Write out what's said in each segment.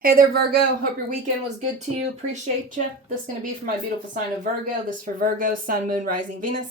Hey there, Virgo. Hope your weekend was good to you. Appreciate you. This is going to be for my beautiful sign of Virgo. This is for Virgo, Sun, Moon, Rising, Venus.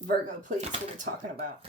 Virgo, please, what we're talking about.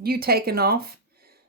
You taking off.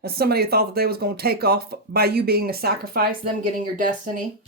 As somebody thought that they was going to take off by you being the sacrifice, them getting your destiny.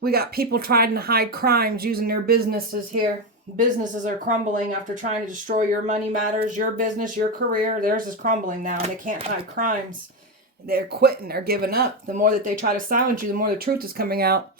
We got people trying to hide crimes using their businesses here. Businesses are crumbling after trying to destroy your money matters, your business, your career. Theirs is crumbling now, and they can't hide crimes. They're quitting. They're giving up. The more that they try to silence you, the more the truth is coming out.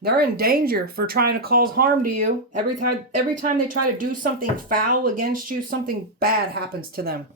They're in danger for trying to cause harm to you. Every time they try to do something foul against you, something bad happens to them.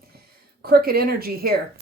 Crooked energy here.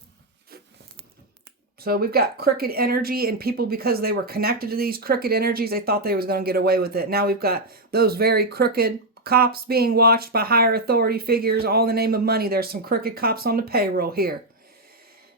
So we've got crooked energy, and people, because they were connected to these crooked energies, they thought they was going to get away with it. Now we've got those very crooked cops being watched by higher authority figures, all in the name of money. There's some crooked cops on the payroll here.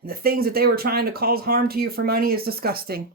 And the things that they were trying to cause harm to you for money is disgusting.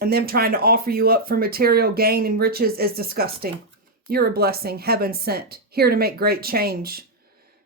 And them trying to offer you up for material gain and riches is disgusting. You're a blessing, heaven sent, here to make great change.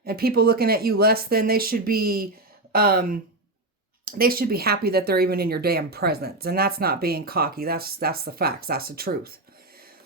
And people looking at you less than, they should be happy that they're even in your damn presence. And that's not being cocky. That's the facts. That's the truth.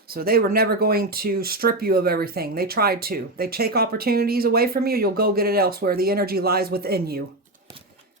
So they were never going to strip you of everything. They tried to. They take opportunities away from you. You'll go get it elsewhere. The energy lies within you.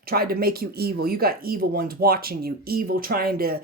Tried to make you evil. You got evil ones watching you. Evil trying to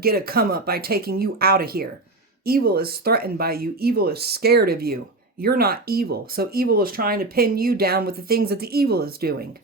get a come up by taking you out of here. Evil is threatened by you. Evil is scared of you. You're not evil. So evil is trying to pin you down with the things that the evil is doing.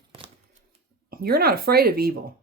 You're not afraid of evil.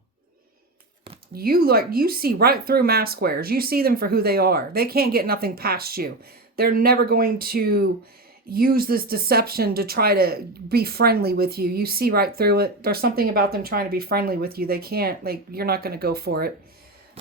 You see right through mask wearers. You see them for who they are. They can't get nothing past you. They're never going to use this deception to try to be friendly with you. You see right through it. There's something about them trying to be friendly with you. They can't, you're not going to go for it.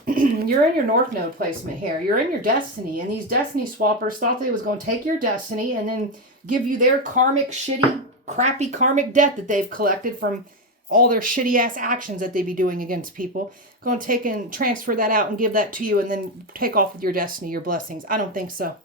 You're in your North Node placement here. You're in your destiny. And these destiny swappers thought they was going to take your destiny and then give you their karmic, shitty, crappy karmic debt that they've collected from all their shitty ass actions that they be doing against people. Going to take and transfer that out and give that to you and then take off with your destiny, your blessings. I don't think so.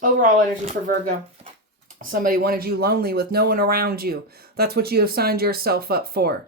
Overall energy for Virgo. Somebody wanted you lonely with no one around you. That's what you have signed yourself up for.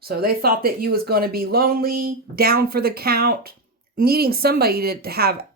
So they thought that you was going to be lonely, down for the count, needing somebody to have,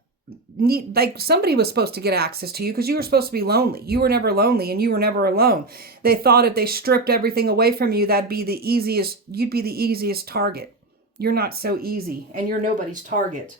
somebody was supposed to get access to you because you were supposed to be lonely. You were never lonely and you were never alone. They thought if they stripped everything away from you, you'd be the easiest target. You're not so easy, and you're nobody's target.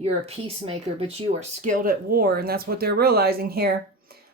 You're a peacemaker, but you are skilled at war, and that's what they're realizing here.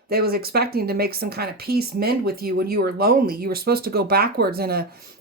They was expecting to make some kind of peace mend with you when you were lonely. You were supposed to go backwards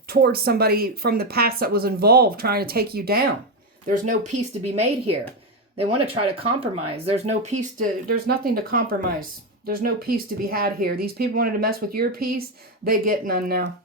towards somebody from the past that was involved trying to take you down. There's no peace to be made here. They want to try to compromise. There's nothing to compromise. There's no peace to be had here. These people wanted to mess with your peace. They get none now.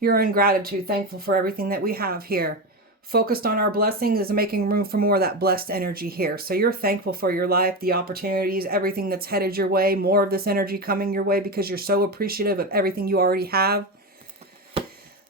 You're in gratitude, thankful for everything that we have here. Focused on our blessings is making room for more of that blessed energy here. So you're thankful for your life, the opportunities, everything that's headed your way, more of this energy coming your way because you're so appreciative of everything you already have.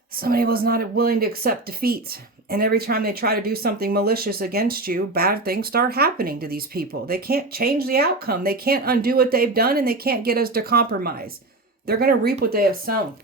Somebody was not willing to accept defeat. And every time they try to do something malicious against you, bad things start happening to these people. They can't change the outcome. They can't undo what they've done, and they can't get us to compromise. They're going to reap what they have sown.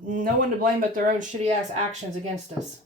No one to blame but their own shitty ass actions against us.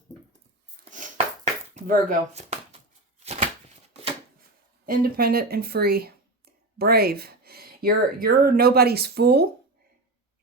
Virgo. Independent and free. Brave. You're nobody's fool.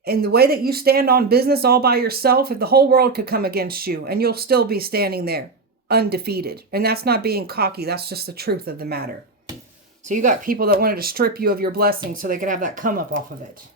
In the way that you stand on business all by yourself, if the whole world could come against you and you'll still be standing there undefeated. And that's not being cocky. That's just the truth of the matter. So you got people that wanted to strip you of your blessings so they could have that come up off of it.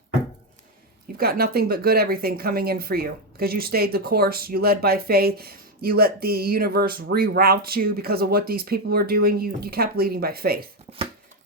You've got nothing but good everything coming in for you because you stayed the course. You led by faith. You let the universe reroute you because of what these people were doing. You kept leading by faith.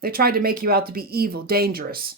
They tried to make you out to be evil, dangerous.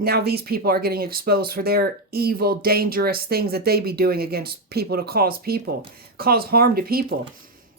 Now these people are getting exposed for their evil, dangerous things that they be doing against people to cause harm to people.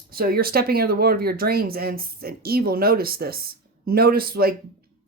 So you're stepping into the world of your dreams, and evil noticed this.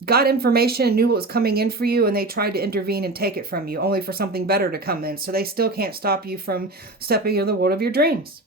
Got information and knew what was coming in for you, and they tried to intervene and take it from you, only for something better to come in. So they still can't stop you from stepping into the world of your dreams.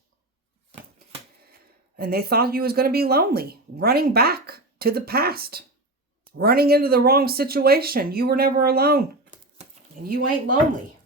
And they thought you was going to be lonely, running back to the past. Running into the wrong situation. You were never alone. And you ain't lonely.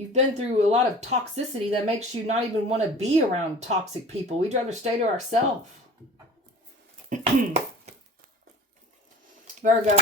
You've been through a lot of toxicity that makes you not even want to be around toxic people. We'd rather stay to ourselves. Virgo,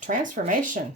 transformation.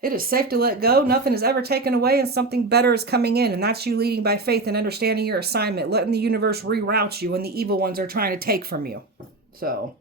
It is safe to let go. Nothing is ever taken away and something better is coming in. And that's you leading by faith and understanding your assignment, letting the universe reroute you when the evil ones are trying to take from you. So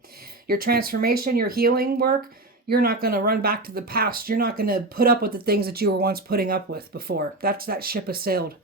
your transformation, your healing work, you're not going to run back to the past. You're not going to put up with the things that you were once putting up with before. That ship has sailed.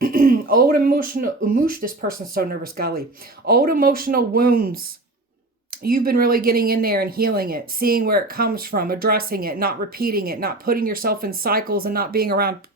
Old emotional, this person's so nervous, golly. Old emotional wounds. You've been really getting in there and healing it, seeing where it comes from, addressing it, not repeating it, not putting yourself in cycles and not being around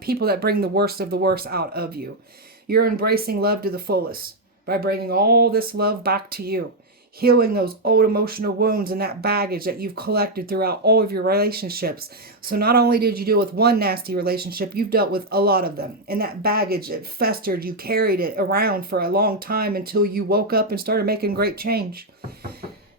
people that bring the worst of the worst out of you. You're embracing love to the fullest by bringing all this love back to you. Healing those old emotional wounds and that baggage that you've collected throughout all of your relationships. So not only did you deal with one nasty relationship, you've dealt with a lot of them. And that baggage, it festered, you carried it around for a long time until you woke up and started making great change.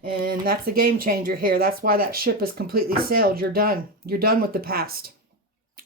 And that's the game changer here. That's why that ship is completely sailed. You're done. You're done with the past.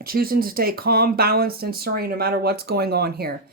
Choosing to stay calm, balanced, and serene no matter what's going on here.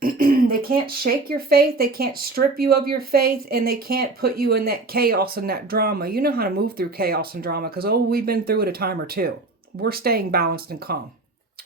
They can't shake your faith. They can't strip you of your faith. And they can't put you in that chaos and that drama. You know how to move through chaos and drama because, we've been through it a time or two. We're staying balanced and calm.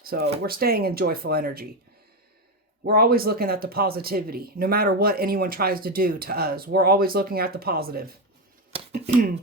So we're staying in joyful energy. We're always looking at the positivity. No matter what anyone tries to do to us, we're always looking at the positive. And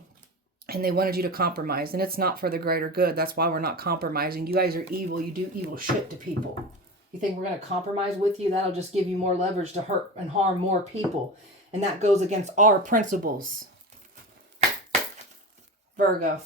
they wanted you to compromise. And it's not for the greater good. That's why we're not compromising. You guys are evil. You do evil shit to people. You think we're going to compromise with you? That'll just give you more leverage to hurt and harm more people. And that goes against our principles. Virgo.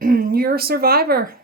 You're a survivor.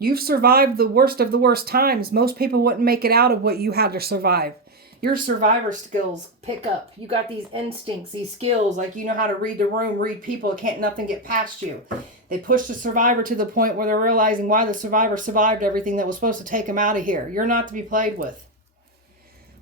You've survived the worst of the worst times. Most people wouldn't make it out of what you had to survive. Your survivor skills pick up. You got these instincts, these skills, like you know how to read the room, read people. Can't nothing get past you. They push the survivor to the point where they're realizing why the survivor survived everything that was supposed to take him out of here. You're not to be played with.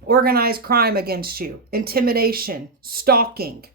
Organized crime against you. Intimidation. Stalking.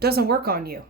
Doesn't work on you.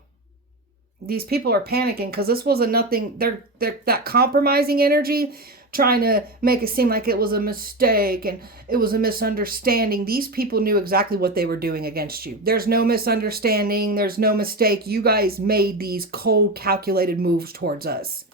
These people are panicking because this wasn't nothing. They're that compromising energy, trying to make it seem like it was a mistake and it was a misunderstanding. These people knew exactly what they were doing against you. There's no misunderstanding. There's no mistake. You guys made these cold, calculated moves towards us.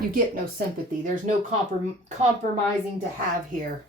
You get no sympathy. There's no compromising to have here.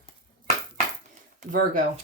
Virgo.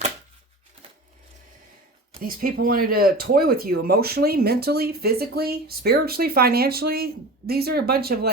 These people wanted to toy with you emotionally, mentally, physically, spiritually, financially. These are a bunch of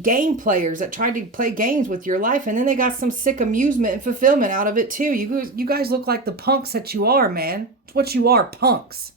game players that tried to play games with your life, and then they got some sick amusement and fulfillment out of it too. You guys look like the punks that you are, man. It's what you are, punks.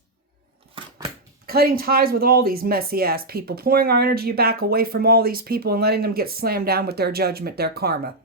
Cutting ties with all these messy ass people, pouring our energy back away from all these people and letting them get slammed down with their judgment, their karma.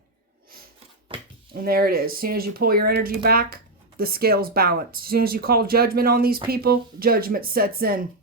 And there it is. As soon as you pull your energy back, the scales balance. As soon as you call judgment on these people, judgment sets in.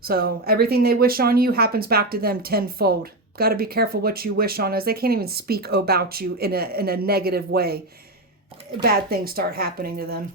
So everything they wish on you happens back to them tenfold. Got to be careful what you wish on, as they can't even speak about you in a negative way. Bad things start happening to them.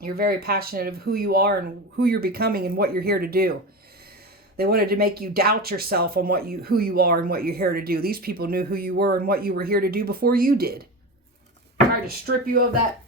You're very passionate of who you are and who you're becoming and what you're here to do. They wanted to make you doubt yourself on who you are and what you're here to do. These people knew who you were and what you were here to do before you did. Tried to strip you of that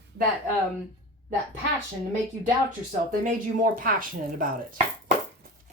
passion to make you doubt yourself. They made you more passionate about it.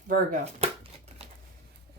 Virgo.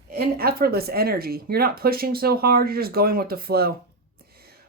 In effortless energy. You're not pushing so hard. You're just going with the flow.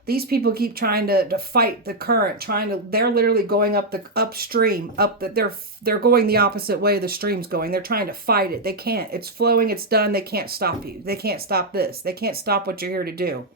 These people keep trying to fight the current. They're literally going upstream. They're going the opposite way the stream's going. They're trying to fight it. They can't. It's flowing. It's done. They can't stop you. They can't stop this. They can't stop what you're here to do.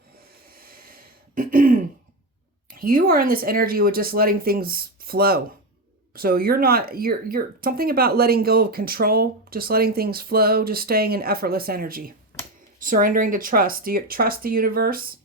You are in this energy with just letting things flow. So you're something about letting go of control, just letting things flow, just staying in effortless energy. Surrendering to trust. Do you trust the universe?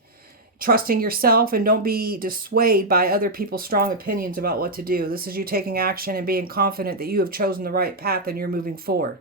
Trusting yourself, and don't be dissuaded by other people's strong opinions about what to do. This is you taking action and being confident that you have chosen the right path and you're moving forward.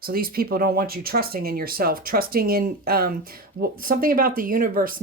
So these people don't want you trusting in yourself, trusting in something about the universe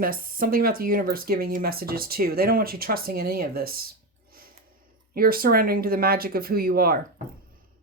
giving you messages too. They don't want you trusting in any of this. You're surrendering to the magic of who you are.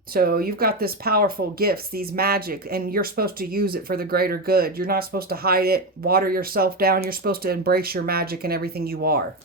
So you've got this powerful gifts, these magic, and you're supposed to use it for the greater good. You're not supposed to hide it, water yourself down. You're supposed to embrace your magic and everything you are.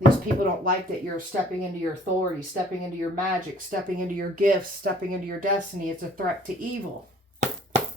These people don't like that you're stepping into your authority, stepping into your magic, stepping into your gifts, stepping into your destiny. It's a threat to evil. Tell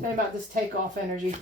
me about this takeoff energy.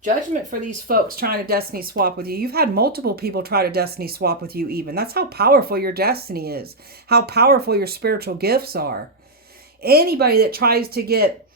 Judgment for these folks trying to destiny swap with you. You've had multiple people try to destiny swap with you even. That's how powerful your destiny is. How powerful your spiritual gifts are. Anybody that tries to get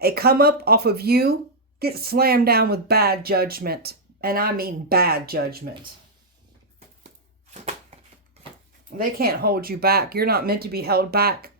a come up off of you gets slammed down with bad judgment. And I mean bad judgment. They can't hold you back. You're not meant to be held back.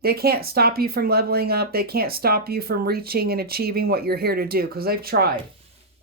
They can't stop you from leveling up. They can't stop you from reaching and achieving what you're here to do because they've tried.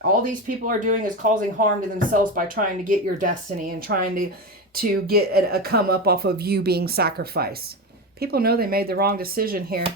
All these people are doing is causing harm to themselves by trying to get your destiny and trying to get a come up off of you being sacrificed. People know they made the wrong decision here.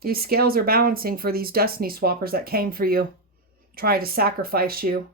These scales are balancing for these destiny swappers that came for you, trying to sacrifice you.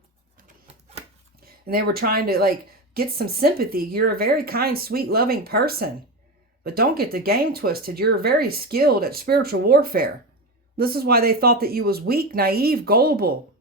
And they were trying to get some sympathy. You're a very kind, sweet, loving person. But don't get the game twisted. You're very skilled at spiritual warfare. This is why they thought that you was weak, naive, gullible.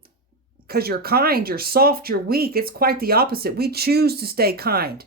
Because you're kind, you're soft, you're weak. It's quite the opposite. We choose to stay kind.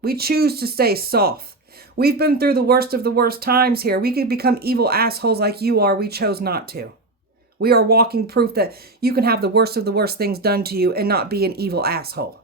We choose to stay soft. We've been through the worst of the worst times here. We could become evil assholes like you are. We chose not to. We are walking proof that you can have the worst of the worst things done to you and not be an evil asshole.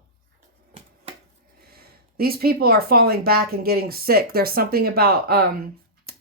These people are falling back and getting sick. There's something about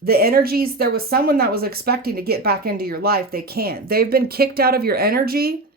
the energies. There was someone that was expecting to get back into your life. They can't. They've been kicked out of your energy,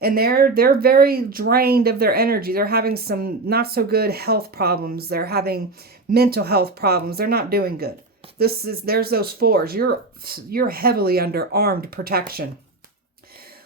and they're very drained of their energy. They're having some not so good health problems. They're having mental health problems. They're not doing good. There's those fours. You're heavily under armed protection.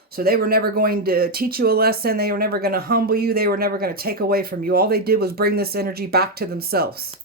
So they were never going to teach you a lesson. They were never going to humble you. They were never going to take away from you. All they did was bring this energy back to themselves.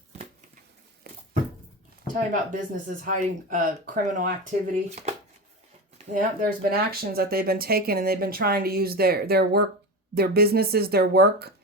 Tell me about businesses hiding criminal activity. Yeah, there's been actions that they've been taking, and they've been trying to use their work, their businesses, their work.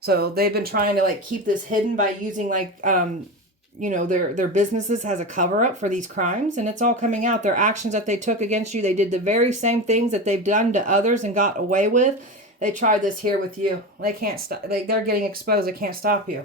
So they've been trying to keep this hidden by using their businesses as a cover up for these crimes, and it's all coming out. Their actions that they took against you, they did the very same things that they've done to others and got away with. They tried this here with you. They can't stop. They're getting exposed. They can't stop you.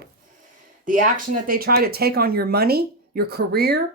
The action that they try to take on your money, your career,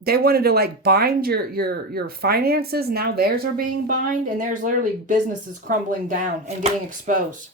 they wanted to bind your finances. Now theirs are being bind, and there's literally businesses crumbling down and getting exposed.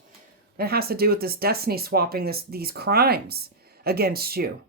It has to do with this destiny swapping, these crimes against you.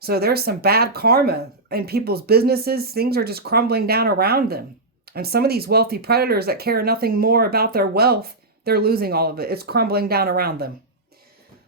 So there's some bad karma in people's businesses. Things are just crumbling down around them. And some of these wealthy predators that care nothing more about their wealth, they're losing all of it. It's crumbling down around them.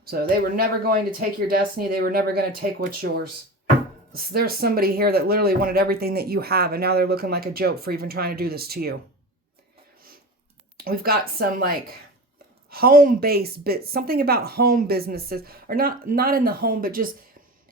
So they were never going to take your destiny. They were never going to take what's yours. So there's somebody here that literally wanted everything that you have, and now they're looking like a joke for even trying to do this to you. We've got some home-based bits, something about home businesses, or not in the home, but just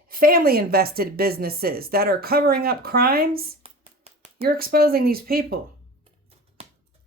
family invested businesses that are covering up crimes. You're exposing these people.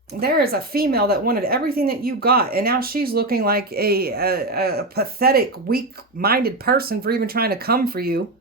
There is a female that wanted everything that you got, and now she's looking like a pathetic, weak-minded person for even trying to come for you.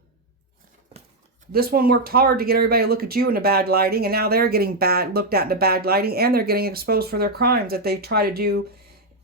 This one worked hard to get everybody to look at you in a bad lighting, and now they're getting looked at in a bad lighting, and they're getting exposed for their crimes that they try to do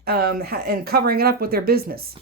and covering it up with their business.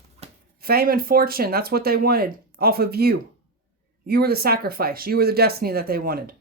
Fame and fortune, that's what they wanted off of you. You were the sacrifice. You were the destiny that they wanted.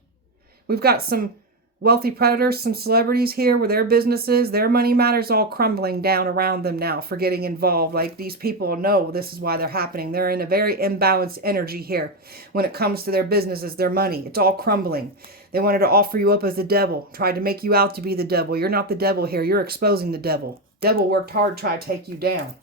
We've got some wealthy predators, some celebrities here where their businesses, their money matters all crumbling down around them now for getting involved. These people know this is why they're happening. They're in a very imbalanced energy here when it comes to their businesses, their money. It's all crumbling. They wanted to offer you up as the devil, tried to make you out to be the devil. You're not the devil here. You're exposing the devil. Devil worked hard to try to take you down.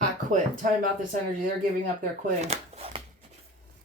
I quit. Tell me about this energy. They're giving up. They're quitting.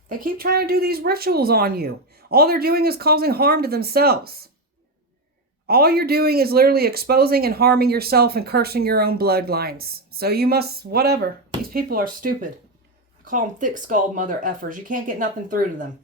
They keep trying to do these rituals on you. All they're doing is causing harm to themselves. All you're doing is literally exposing and harming yourself and cursing your own bloodlines. So you must, whatever. These people are stupid. I call them thick-skulled mother effers. You can't get nothing through to them.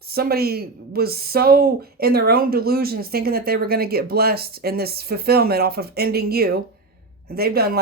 Somebody was so in their own delusions thinking that they were going to get blessed in this fulfillment off of ending you. And they've done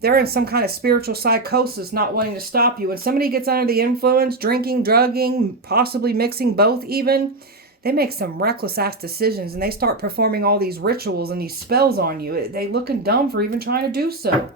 They're in some kind of spiritual psychosis, not wanting to stop you. When somebody gets under the influence, drinking, drugging, possibly mixing both even, they make some reckless ass decisions and they start performing all these rituals and these spells on you. They looking dumb for even trying to do so.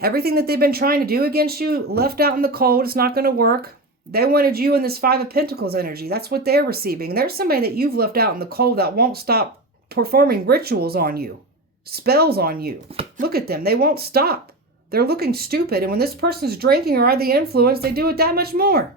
Everything that they've been trying to do against you, left out in the cold, it's not going to work. They wanted you in this Five of Pentacles energy. That's what they're receiving. There's somebody that you've left out in the cold that won't stop performing rituals on you. Spells on you. Look at them. They won't stop. They're looking stupid. And when this person's drinking or under the influence, they do it that much more.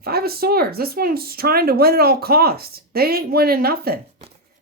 Five of Swords. This one's trying to win at all costs. They ain't winning nothing.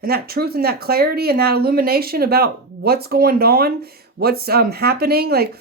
And that truth and that clarity and that illumination about what's going on, what's happening, like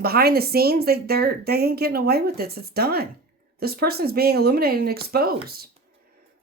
behind the scenes, they ain't getting away with this. It's done. This person's being illuminated and exposed.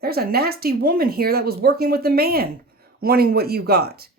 There's a nasty woman here that was working with a man, wanting what you got.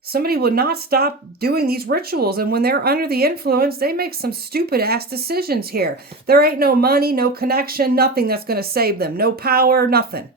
Somebody would not stop doing these rituals, and when they're under the influence, they make some stupid ass decisions here. There ain't no money, no connection, nothing that's going to save them. No power, nothing.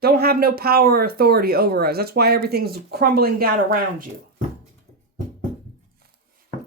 Don't have no power or authority over us. That's why everything's crumbling down around you.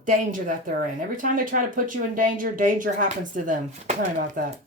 Danger that they're in. Every time they try to put you in danger, danger happens to them. Tell me about that.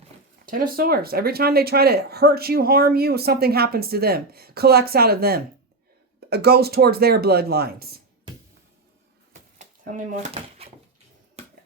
Ten of Swords. Every time they try to hurt you, harm you, something happens to them. Collects out of them. It goes towards their bloodlines. Tell me more.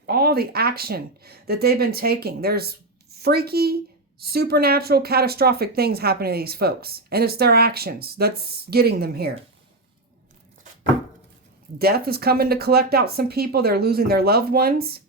All the action that they've been taking. There's freaky, supernatural, catastrophic things happening to these folks. And it's their actions that's getting them here. Death is coming to collect out some people. They're losing their loved ones.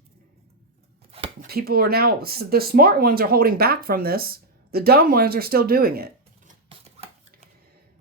People are now, the smart ones are holding back from this. The dumb ones are still doing it.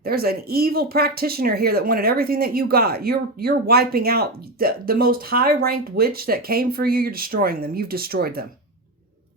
There's an evil practitioner here that wanted everything that you got. You're wiping out the most high-ranked witch that came for you. You're destroying them. You've destroyed them.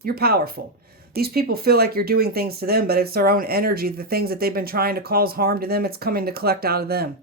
You're powerful. These people feel like you're doing things to them, but it's their own energy. The things that they've been trying to cause harm to them, it's coming to collect out of them.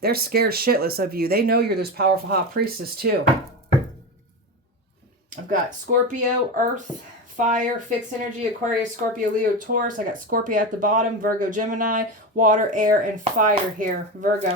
They're scared shitless of you. They know you're this powerful high priestess too. I've got Scorpio, Earth, Fire, Fixed Energy, Aquarius, Scorpio, Leo, Taurus. I got Scorpio at the bottom, Virgo, Gemini, Water, Air, and Fire here, Virgo.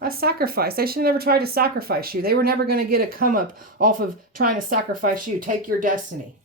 A sacrifice. They should have never tried to sacrifice you. They were never going to get a come up off of trying to sacrifice you. Take your destiny.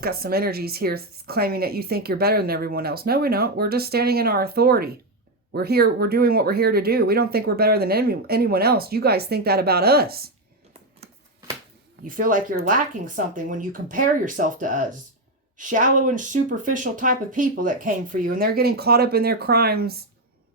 Got some energies here claiming that you think you're better than everyone else. No, we don't. We're just standing in our authority. We're here. We're doing what we're here to do. We don't think we're better than anyone else. You guys think that about us. You feel like you're lacking something when you compare yourself to us. Shallow and superficial type of people that came for you, and they're getting caught up in their crimes,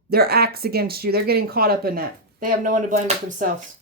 their acts against you. They're getting caught up in that. They have no one to blame but themselves.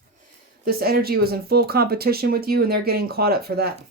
This energy was in full competition with you, and they're getting caught up for that.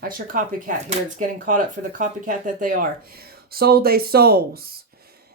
That's your copycat here. It's getting caught up for the copycat that they are. Sold they souls.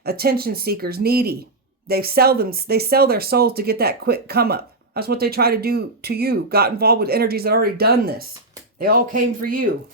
Attention seekers, needy. They sell their souls to get that quick come up. That's what they try to do to you. Got involved with energies that already done this. They all came for you.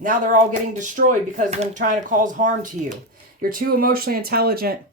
Now they're all getting destroyed because of them trying to cause harm to you. You're too emotionally intelligent.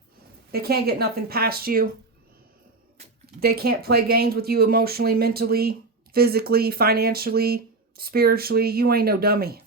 They can't get nothing past you. They can't play games with you emotionally, mentally, physically, financially, spiritually. You ain't no dummy.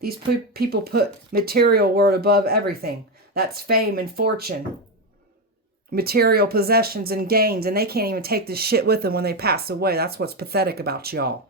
These people put material world above everything. That's fame and fortune. Material possessions and gains. And they can't even take this shit with them when they pass away. That's what's pathetic about y'all.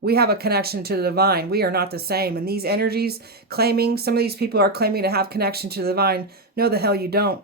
We have a connection to the divine. We are not the same. And these energies claiming, some of these people are claiming to have connection to the divine. No, the hell you don't.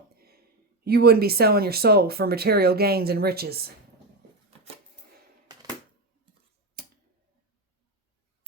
You wouldn't be selling your soul for material gains and riches.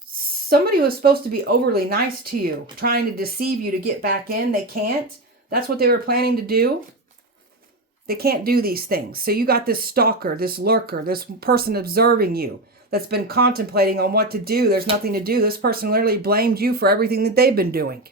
Somebody was supposed to be overly nice to you, trying to deceive you to get back in. They can't. That's what they were planning to do. They can't do these things. So you got this stalker, this lurker, this person observing you that's been contemplating on what to do. There's nothing to do. This person literally blamed you for everything that they've been doing.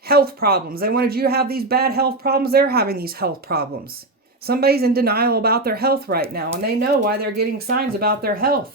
Health problems. They wanted you to have these bad health problems. They're having these health problems. Somebody's in denial about their health right now, and they know why they're getting signs about their health.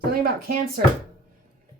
Something about cancer.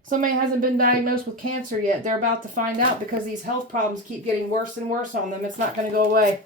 Somebody hasn't been diagnosed with cancer yet. They're about to find out because these health problems keep getting worse and worse on them. It's not going to go away.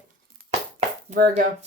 Virgo.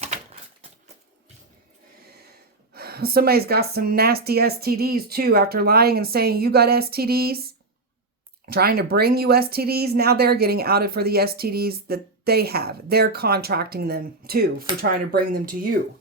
Somebody's got some nasty STDs too after lying and saying you got STDs. Trying to bring you STDs. Now they're getting outed for the STDs that they have. They're contracting them too for trying to bring them to you.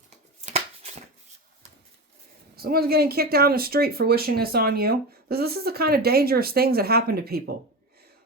Someone's getting kicked out on the street for wishing this on you. This is the kind of dangerous things that happen to people.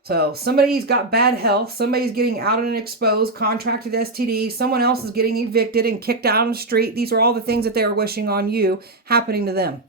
So somebody's got bad health. Somebody's getting out and exposed, contracted STD. Someone else is getting evicted and kicked out on the street. These are all the things that they are wishing on you happening to them.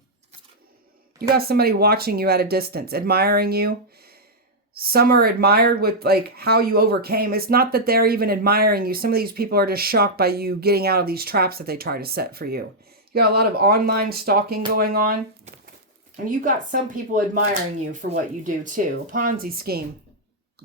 You got somebody watching you at a distance, admiring you. Some are admired with like how you overcame. It's not that they're even admiring you. Some of these people are just shocked by you getting out of these traps that they try to set for you. You got a lot of online stalking going on. And you got some people admiring you for what you do too. A Ponzi scheme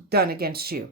done against you.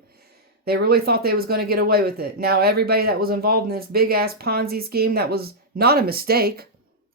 They really thought they was going to get away with it. Now everybody that was involved in this big ass Ponzi scheme that was not a mistake,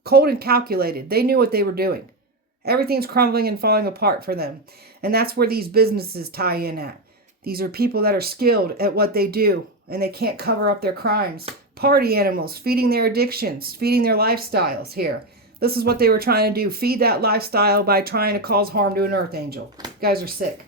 cold and calculated. They knew what they were doing. Everything's crumbling and falling apart for them. And that's where these businesses tie in at. These are people that are skilled at what they do and they can't cover up their crimes. Party animals, feeding their addictions, feeding their lifestyles here. This is what they were trying to do. Feed that lifestyle by trying to cause harm to an earth angel. You guys are sick.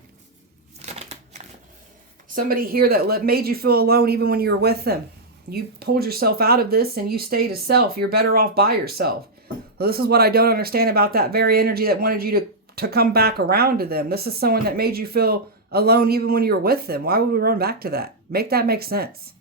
Somebody here that made you feel alone even when you were with them. You pulled yourself out of this and you stayed a self. You're better off by yourself. Well, this is what I don't understand about that very energy that wanted you to come back around to them. This is someone that made you feel alone even when you were with them. Why would we run back to that? Make that make sense.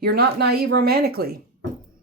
You're not naive romantically.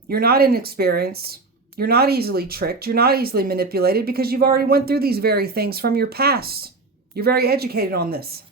You're not inexperienced. You're not easily tricked. You're not easily manipulated because you've already went through these very things from your past. You're very educated on this.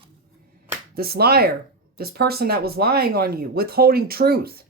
This liar, this person that was lying on you, withholding truth,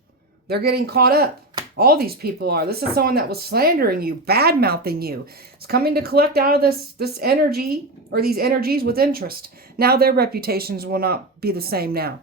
they're getting caught up. All these people are. This is someone that was slandering you, bad-mouthing you. It's coming to collect out of this energy or these energies with interest. Now their reputations will not be the same now.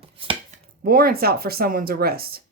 Warrants out for someone's arrest.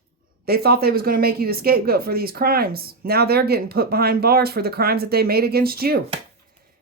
They thought they was going to make you the scapegoat for these crimes. Now they're getting put behind bars for the crimes that they made against you.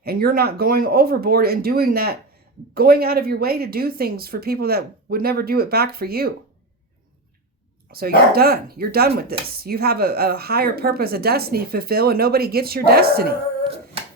And you're not going overboard and doing that, going out of your way to do things for people that would never do it back for you. So you're done. You're done with this. You have a higher purpose, a destiny to fulfill, and nobody gets your destiny.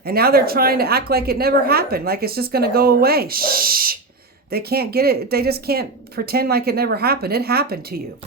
And now they're trying to act like it never happened, like it's just going to go away. Shh. They can't get it. They just can't pretend like it never happened. It happened to you.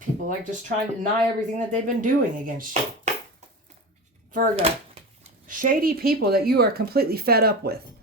People like just trying to deny everything that they've been doing against you. Virgo. Shady people that you are completely fed up with.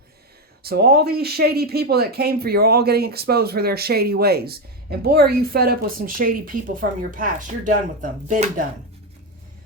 So all these shady people that came for you are all getting exposed for their shady ways. And boy, are you fed up with some shady people from your past. You're done with them. Been done.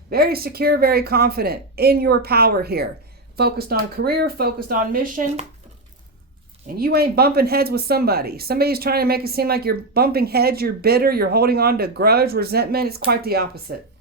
Very secure, very confident in your power here. Focused on career, focused on mission. And you ain't bumping heads with somebody. Somebody's trying to make it seem like you're bumping heads, you're bitter, you're holding on to grudge, resentment. It's quite the opposite.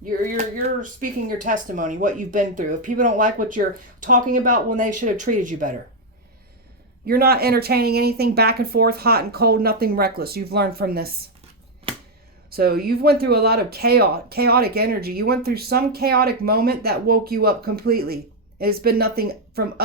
You're speaking your testimony, what you've been through. If people don't like what you're talking about, when they should have treated you better. You're not entertaining anything back and forth, hot and cold, nothing reckless. You've learned from this. So you've went through a lot of chaotic energy. You went through some chaotic moment that woke you up completely. It's been nothing from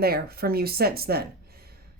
there, from you since then.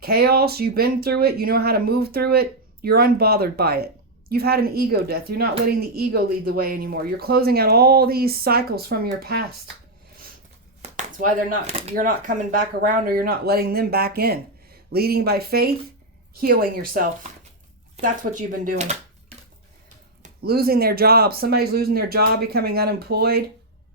Chaos, you've been through it. You know how to move through it. You're unbothered by it. You've had an ego death. You're not letting the ego lead the way anymore. You're closing out all these cycles from your past. That's why you're not coming back around, or you're not letting them back in. Leading by faith, healing yourself. That's what you've been doing. Losing their job. Somebody's losing their job, becoming unemployed.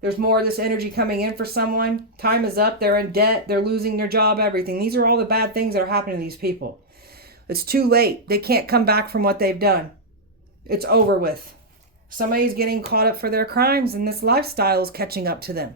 There's more of this energy coming in for someone. Time is up. They're in debt. They're losing their job, everything. These are all the bad things that are happening to these people. It's too late. They can't come back from what they've done. It's over with. Somebody's getting caught up for their crimes, and this lifestyle is catching up to them.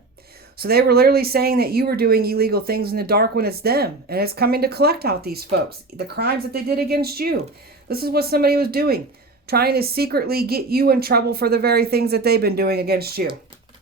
So they were literally saying that you were doing illegal things in the dark when it's them. And it's coming to collect out these folks. The crimes that they did against you. This is what somebody was doing. Trying to secretly get you in trouble for the very things that they've been doing against you.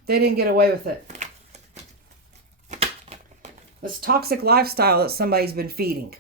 They didn't get away with it. This toxic lifestyle that somebody's been feeding.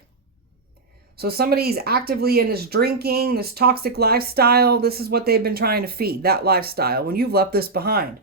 So somebody's actively in this drinking, this toxic lifestyle. This is what they've been trying to feed, that lifestyle, when you've left this behind.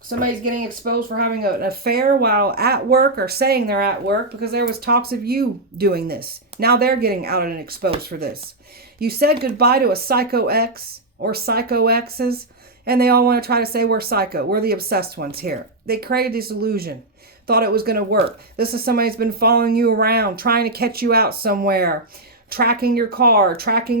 Somebody's getting exposed for having an affair while at work, or saying they're at work because there was talks of you doing this. Now they're getting out and exposed for this. You said goodbye to a psycho ex or psycho exes, and they all want to try to say we're psycho. We're the obsessed ones here. They created this illusion. thought it was going to work. This is somebody who's been following you around, trying to catch you out somewhere, tracking your car, tracking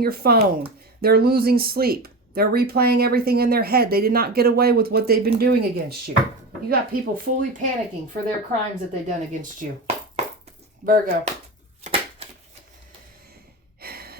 your phone. They're losing sleep. They're replaying everything in their head. They did not get away with what they've been doing against you. You got people fully panicking for their crimes that they've done against you. Virgo.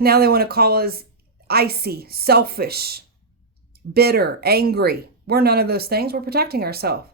Now they want to call us icy, selfish, bitter, angry. We're none of those things. We're protecting ourselves.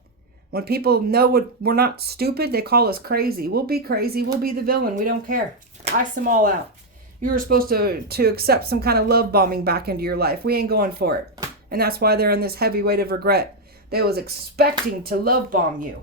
When people know we're not stupid, they call us crazy. We'll be crazy. We'll be the villain. We don't care. Ice them all out. You were supposed to accept some kind of love bombing back into your life. We ain't going for it. And that's why they're in this heavy weight of regret. They was expecting to love bomb you.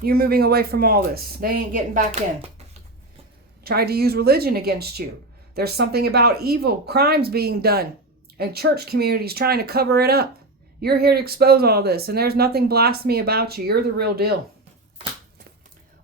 You're moving away from all this. They ain't getting back in. Tried to use religion against you. There's something about evil crimes being done. And church communities trying to cover it up. You're here to expose all this. And there's nothing blasphemy about you. You're the real deal.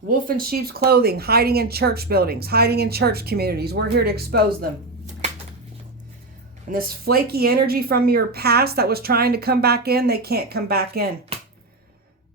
Wolf in sheep's clothing. Hiding in church buildings. Hiding in church communities. We're here to expose them. And this flaky energy from your past that was trying to come back in, they can't come back in.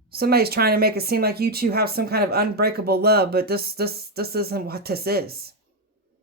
Somebody's trying to make it seem like you two have some kind of unbreakable love, but this isn't what this is.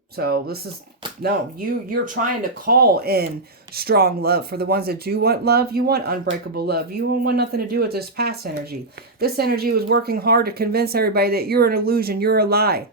So this is, no, you're trying to call in strong love. For the ones that do want love, you want unbreakable love. You don't want nothing to do with this past energy. This energy was working hard to convince everybody that you're an illusion, you're a lie.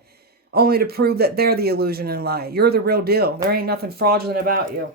Only to prove that they're the illusion and lie. You're the real deal. There ain't nothing fraudulent about you.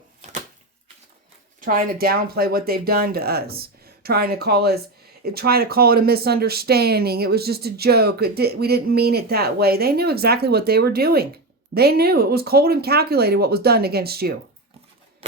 Trying to downplay what they've done to us. Trying to call it a misunderstanding. It was just a joke. We didn't mean it that way. They knew exactly what they were doing. They knew it was cold and calculated what was done against you.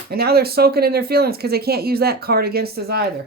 And now they're soaking in their feelings because they can't use that card against us either.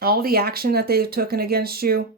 All the action that they've taken against you,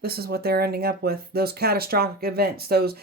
this is what they're ending up with. Those catastrophic events, those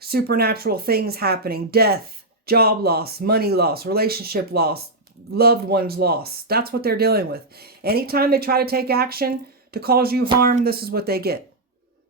supernatural things happening, death, job loss, money loss, relationship loss, loved ones lost. That's what they're dealing with. Anytime they try to take action to cause you harm, this is what they get.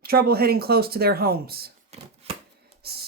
Trouble hitting close to their homes.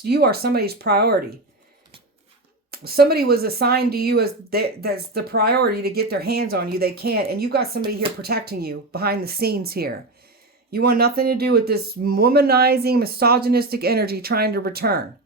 You are somebody's priority. Somebody was assigned to you as that's the priority to get their hands on you. They can't. And you got somebody here protecting you behind the scenes here. You want nothing to do with this womanizing, misogynistic energy trying to return.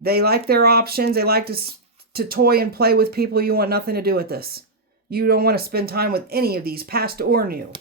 They like their options. They like to toy and play with people. You want nothing to do with this. You don't want to spend time with any of these, past or new.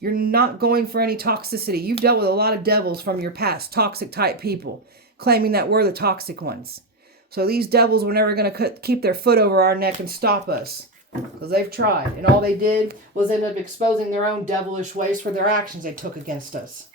You're not going for any toxicity. You've dealt with a lot of devils from your past, toxic type people, claiming that we're the toxic ones. So these devils were never going to keep their foot over our neck and stop us, because they've tried. And all they did was end up exposing their own devilish ways for their actions they took against us.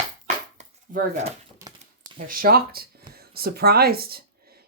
Virgo. They're shocked, surprised.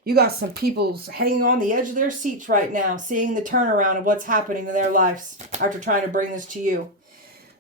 You got some people hanging on the edge of their seats right now, seeing the turnaround of what's happening in their lives after trying to bring this to you.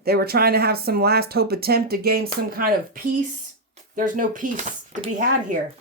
They were trying to have some last hope attempt to gain some kind of peace. There's no peace to be had here.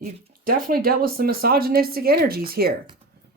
You definitely dealt with some misogynistic energies here,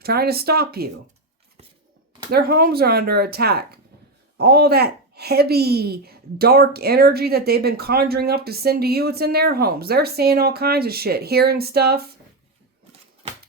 trying to stop you. Their homes are under attack. All that heavy, dark energy that they've been conjuring up to send to you, it's in their homes. They're seeing all kinds of shit, hearing stuff.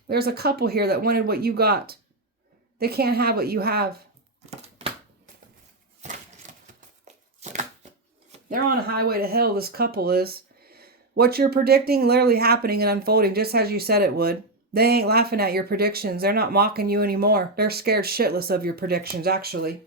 There's a couple here that wanted what you got. They can't have what you have. They're on a highway to hell, this couple is. What you're predicting literally happening and unfolding just as you said it would. They ain't laughing at your predictions. They're not mocking you anymore. They're scared shitless of your predictions, actually.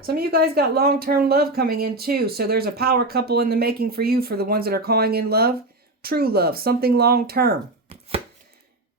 Some of you guys got long-term love coming in too. So there's a power couple in the making for you, for the ones that are calling in love. True love, something long-term.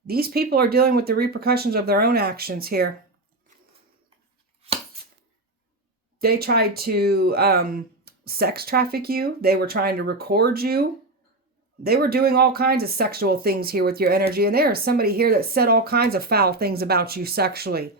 These people are dealing with the repercussions of their own actions here. They tried to sex traffic you. They were trying to record you. They were doing all kinds of sexual things here with your energy. And there is somebody here that said all kinds of foul things about you sexually,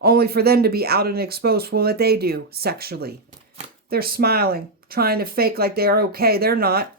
only for them to be out and exposed for what they do sexually. They're smiling, trying to fake like they are okay. They're not.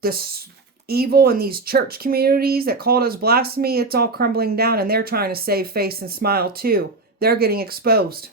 This evil in these church communities that called us blasphemy, it's all crumbling down, and they're trying to save face and smile too. They're getting exposed.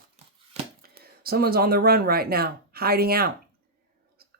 Someone's on the run right now, hiding out.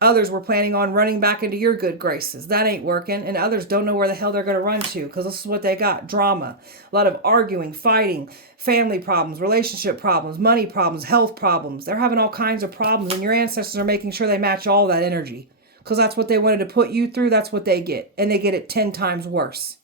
Others were planning on running back into your good graces. That ain't working. And others don't know where the hell they're going to run to, because this is what they got. Drama. A lot of arguing, fighting, family problems, relationship problems, money problems, health problems. They're having all kinds of problems, and your ancestors are making sure they match all that energy. Because that's what they wanted to put you through. That's what they get. And they get it 10 times worse.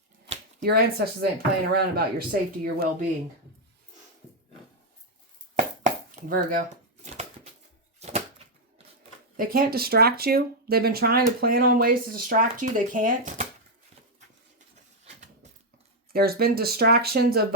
Your ancestors ain't playing around about your safety, your well-being. Virgo. They can't distract you. They've been trying to plan on ways to distract you. They can't. There's been distractions of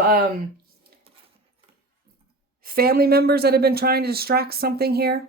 family members that have been trying to distract something here.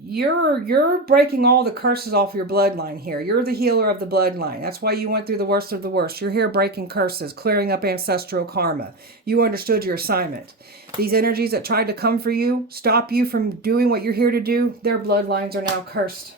You're breaking all the curses off your bloodline here. You're the healer of the bloodline. That's why you went through the worst of the worst. You're here breaking curses, clearing up ancestral karma. You understood your assignment. These energies that tried to come for you, stop you from doing what you're here to do, their bloodlines are now cursed.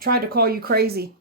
Tried to call you crazy.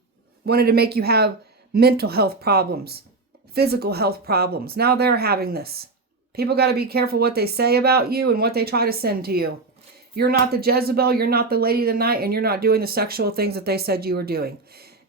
Wanted to make you have mental health problems, physical health problems. Now they're having this. People got to be careful what they say about you and what they try to send to you. You're not the Jezebel, you're not the lady of the night, and you're not doing the sexual things that they said you were doing.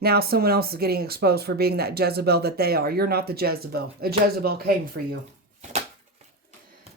Now someone else is getting exposed for being that Jezebel that they are. You're not the Jezebel. A Jezebel came for you.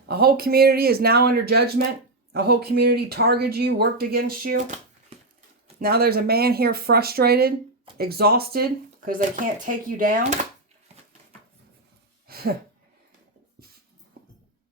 A whole community is now under judgment. A whole community targeted you, worked against you. Now there's a man here frustrated, exhausted, because they can't take you down.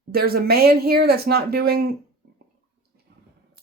There's a man here that's not doing...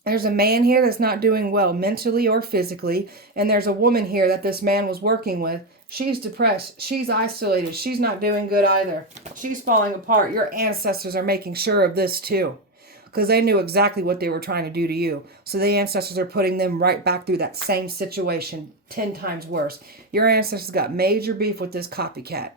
There's a man here that's not doing well mentally or physically. And there's a woman here that this man was working with. She's depressed. She's isolated. She's not doing good either. She's falling apart. Your ancestors are making sure of this too, because they knew exactly what they were trying to do to you. So the ancestors are putting them right back through that same situation 10 times worse. Your ancestors got major beef with this copycat.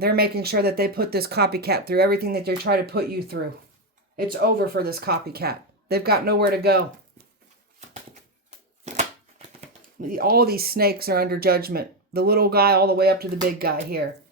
They're making sure that they put this copycat through everything that they try to put you through. It's over for this copycat. They've got nowhere to go. All these snakes are under judgment. The little guy all the way up to the big guy here.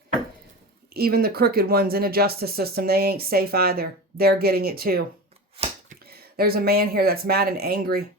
Even the crooked ones in a justice system, they ain't safe either. They're getting it too. There's a man here that's mad and angry.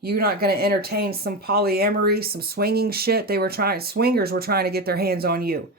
You're not going to entertain some polyamory, some swinging shit. Swingers were trying to get their hands on you.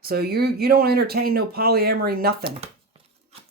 So you don't entertain no polyamory, nothing.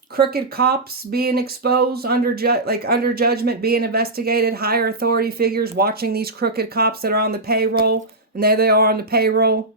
Crooked cops being exposed, under judgment, being investigated, higher authority figures watching these crooked cops that are on the payroll, and there they are on the payroll.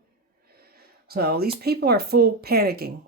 So these people are full panicking.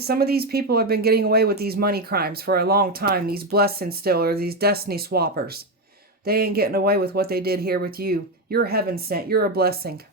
Some of these people have been getting away with these money crimes for a long time, these blessing stillers, these destiny swappers. They ain't getting away with what they did here with you. You're heaven sent. You're a blessing.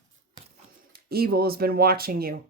Evil has been watching you.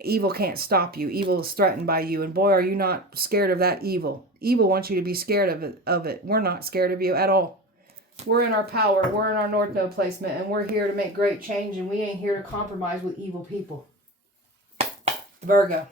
Evil can't stop you. Evil is threatened by you. And boy, are you not scared of that evil. Evil wants you to be scared of it. We're not scared of you at all. We're in our power. We're in our North Node placement. And we're here to make great change. And we ain't here to compromise with evil people. Virgo.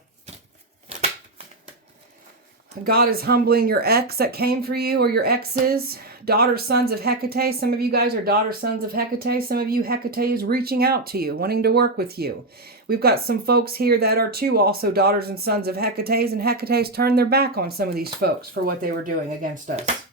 God is humbling your ex that came for you, or your exes. Daughters, sons of Hecate. Some of you guys are daughters, sons of Hecate. Some of you, Hecate is reaching out to you, wanting to work with you. We've got some folks here that are too also daughters and sons of Hecates, and Hecate's turned their back on some of these folks for what they were doing against us.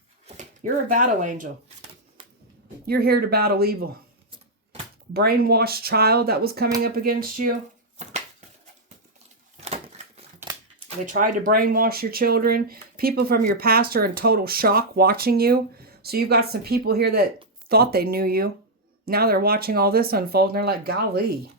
You're a battle angel. You're here to battle evil. Brainwashed child that was coming up against you. They tried to brainwash your children. People from your past are in total shock watching you. So you've got some people here that thought they knew you. Now they're watching all this unfold and they're like, golly,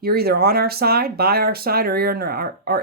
you're either on our side, by our side, or you're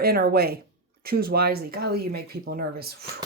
in our way. Choose wisely. Golly, you make people nervous.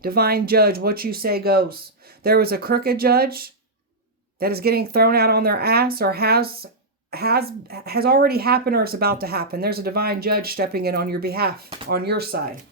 Divine judge, what you say goes. There was a crooked judge that is getting thrown out on their ass, or has already happened, or is about to happen. There's a divine judge stepping in on your behalf, on your side.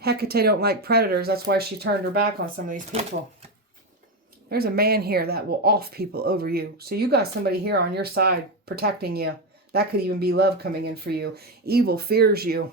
Hecate don't like predators. That's why she turned her back on some of these people. There's a man here that will off people over you. So you got somebody here on your side protecting you. That could even be love coming in for you. Evil fears you.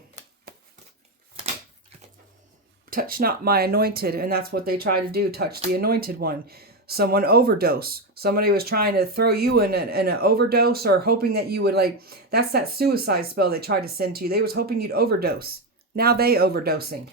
Touch not my anointed. And that's what they try to do. Touch the anointed one. Someone overdose. Somebody was trying to throw you in an overdose, or hoping that you would that's that suicide spell they tried to send to you. They was hoping you'd overdose. Now they overdosing.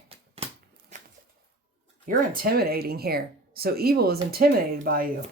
You're intimidating here. So evil is intimidated by you.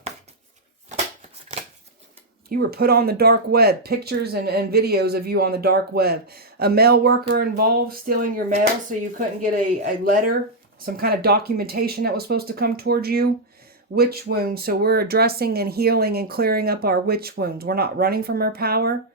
You were put on the dark web. Pictures and videos of you on the dark web. A mail worker involved stealing your mail so you couldn't get a letter. Some kind of documentation that was supposed to come towards you. Witch wounds. So we're addressing and healing and clearing up our witch wounds. We're not running from our power.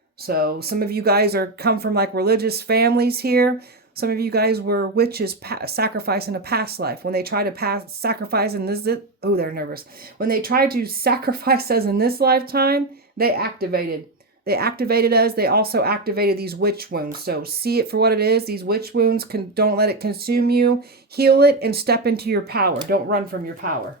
So some of you guys come from like religious families here. Some of you guys were witches sacrificing a past life. When they try to sacrifice in this, oh, they're nervous. When they tried to sacrifice us in this lifetime, they activated. They activated us. They also activated these witch wounds. So see it for what it is. These witch wounds, don't let it consume you. Heal it and step into your power. Don't run from your power.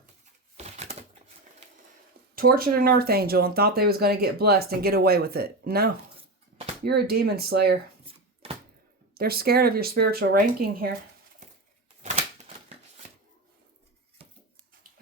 Tortured an earth angel and thought they was going to get blessed and get away with it. No. You're a demon slayer. They're scared of your spiritual ranking here. A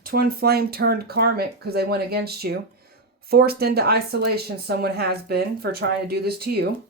twin flame turned karmic because they went against you. Forced into isolation, someone has been for trying to do this to you.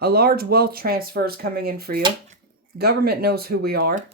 A large wealth transfer is coming in for you. Government knows who we are.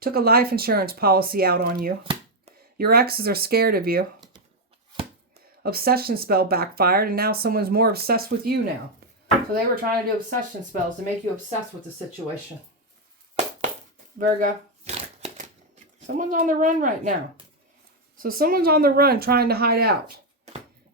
Took a life insurance policy out on you. Your exes are scared of you. Obsession spell backfired, and now someone's more obsessed with you now. So they were trying to do obsession spells to make you obsessed with the situation. Virgo. Someone's on the run right now. So someone's on the run trying to hide out.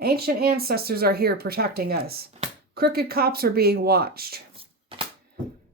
Ancient ancestors are here protecting us. Crooked cops are being watched.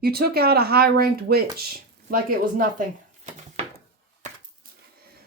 You took out a high-ranked witch like it was nothing.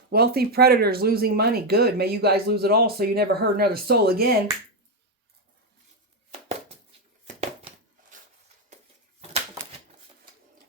Wealthy predators losing money. Good. May you guys lose it all so you never hurt another soul again.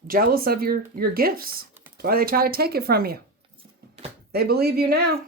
Jealous of your gifts. That's why they try to take it from you. They believe you now.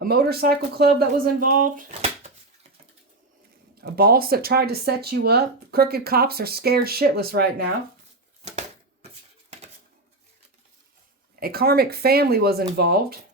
A motorcycle club that was involved. A boss that tried to set you up. Crooked cops are scared shitless right now. A karmic family was involved.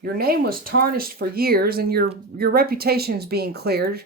Your name was tarnished for years and your reputation is being cleared.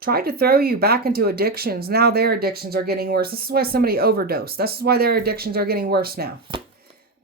Tried to throw you back into addictions. Now their addictions are getting worse. This is why somebody overdosed. This is why their addictions are getting worse now.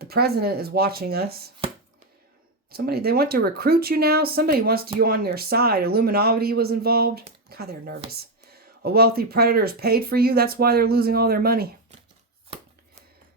The president is watching us. They want to recruit you now. Somebody wants you on their side. Illuminati was involved. God, they're nervous. A wealthy predator is paid for you. That's why they're losing all their money.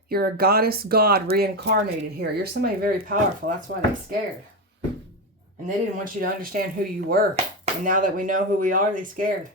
You're a goddess god reincarnated here. You're somebody very powerful. That's why they're scared. And they didn't want you to understand who you were. And now that we know who we are, they're scared.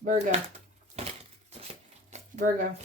Virgo. Virgo.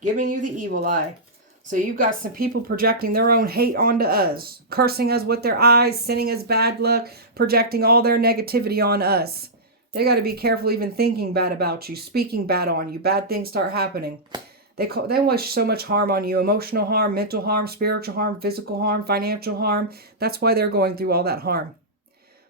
Giving you the evil eye. So you've got some people projecting their own hate onto us. Cursing us with their eyes. Sending us bad luck. Projecting all their negativity on us. They got to be careful even thinking bad about you. Speaking bad on you. Bad things start happening. They wish so much harm on you. Emotional harm, mental harm, spiritual harm, physical harm, financial harm. That's why they're going through all that harm.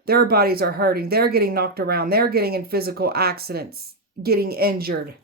Their bodies are hurting. They're getting knocked around. They're getting in physical accidents. Getting injured.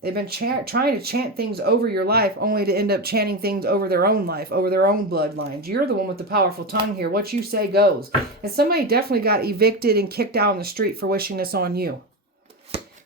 They've been trying to chant things over your life only to end up chanting things over their own life, over their own bloodlines. You're the one with the powerful tongue here. What you say goes. And somebody definitely got evicted and kicked out on the street for wishing this on you.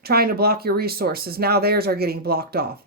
Trying to block your resources. Now theirs are getting blocked off.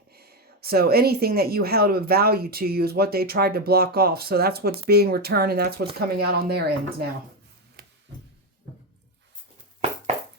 So anything that you held of value to you is what they tried to block off. So that's what's being returned and that's what's coming out on their ends now.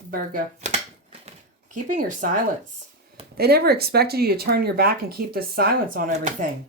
Virgo. Keeping your silence. They never expected you to turn your back and keep this silence on everything.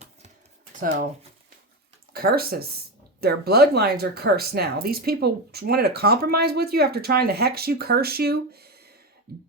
So, curses. Their bloodlines are cursed now. These people wanted to compromise with you after trying to hex you, curse you.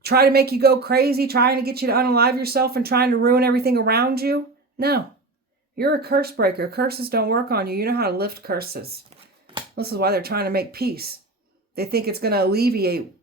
Try to make you go crazy, trying to get you to unalive yourself and trying to ruin everything around you. No. You're a curse breaker. Curses don't work on you. You know how to lift curses. This is why they're trying to make peace. They think it's going to alleviate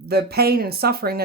the pain and suffering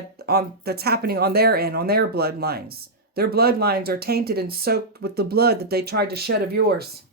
that's happening on their end, on their bloodlines. Their bloodlines are tainted and soaked with the blood that they tried to shed of yours.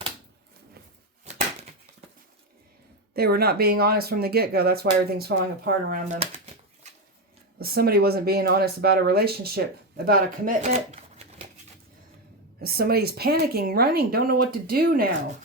They were not being honest from the get-go. That's why everything's falling apart around them. Somebody wasn't being honest about a relationship, about a commitment. Somebody's panicking, running, don't know what to do now.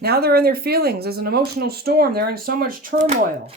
Now they're in their feelings. There's an emotional storm. They're in so much turmoil.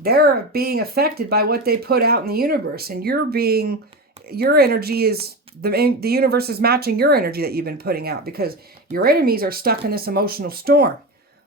They're being affected by what they put out in the universe. And you're being your energy is, the universe is matching your energy that you've been putting out, because your enemies are stuck in this emotional storm.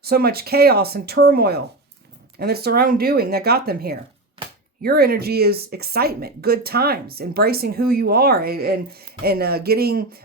So much chaos and turmoil. And it's their own doing that got them here. Your energy is excitement, good times, embracing who you are, and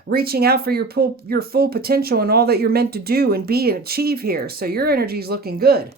reaching out for your full potential and all that you're meant to do and be and achieve here. So your energy is looking good.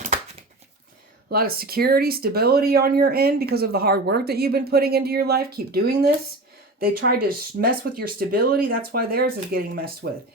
A lot of security, stability on your end because of the hard work that you've been putting into your life. Keep doing this. They tried to mess with your stability. That's why theirs is getting messed with.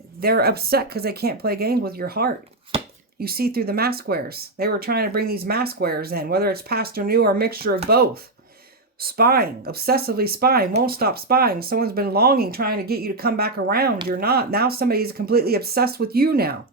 They're upset because they can't play games with your heart. You see through the mask wearers. They were trying to bring these mask wearers in, whether it's past or new or a mixture of both. Spying, obsessively spying, won't stop spying. Someone's been longing, trying to get you to come back around. You're not. Now somebody's completely obsessed with you now.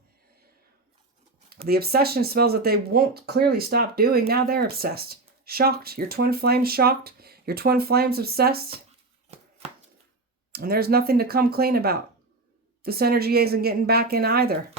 The obsession spells that they won't clearly stop doing. Now they're obsessed. Shocked. Your twin flame's shocked. Your twin flame's obsessed. And there's nothing to come clean about. This energy isn't getting back in either.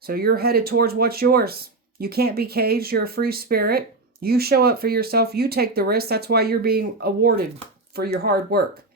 So you're headed towards what's yours. You can't be caged. You're a free spirit. You show up for yourself. You take the risk. That's why you're being awarded for your hard work.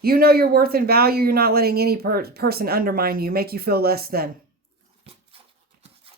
You know your worth and value. You're not letting any person undermine you, make you feel less than.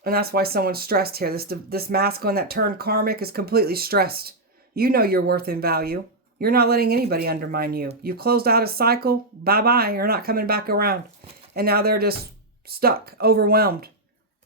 And that's why someone's stressed here. This masculine that turned karmic is completely stressed. You know your worth and value. You're not letting anybody undermine you. You closed out a cycle. Bye-bye. You're not coming back around. And now they're just stuck, overwhelmed,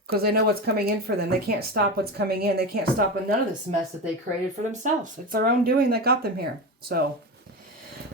because they know what's coming in for them. They can't stop what's coming in. They can't stop none of this mess that they created for themselves. It's their own doing that got them here. So,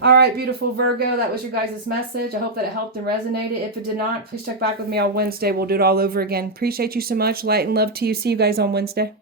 all right, beautiful Virgo, that was your guys' message. I hope that it helped and resonated. If it did not, please check back with me on Wednesday. We'll do it all over again. Appreciate you so much. Light and love to you. See you guys on Wednesday.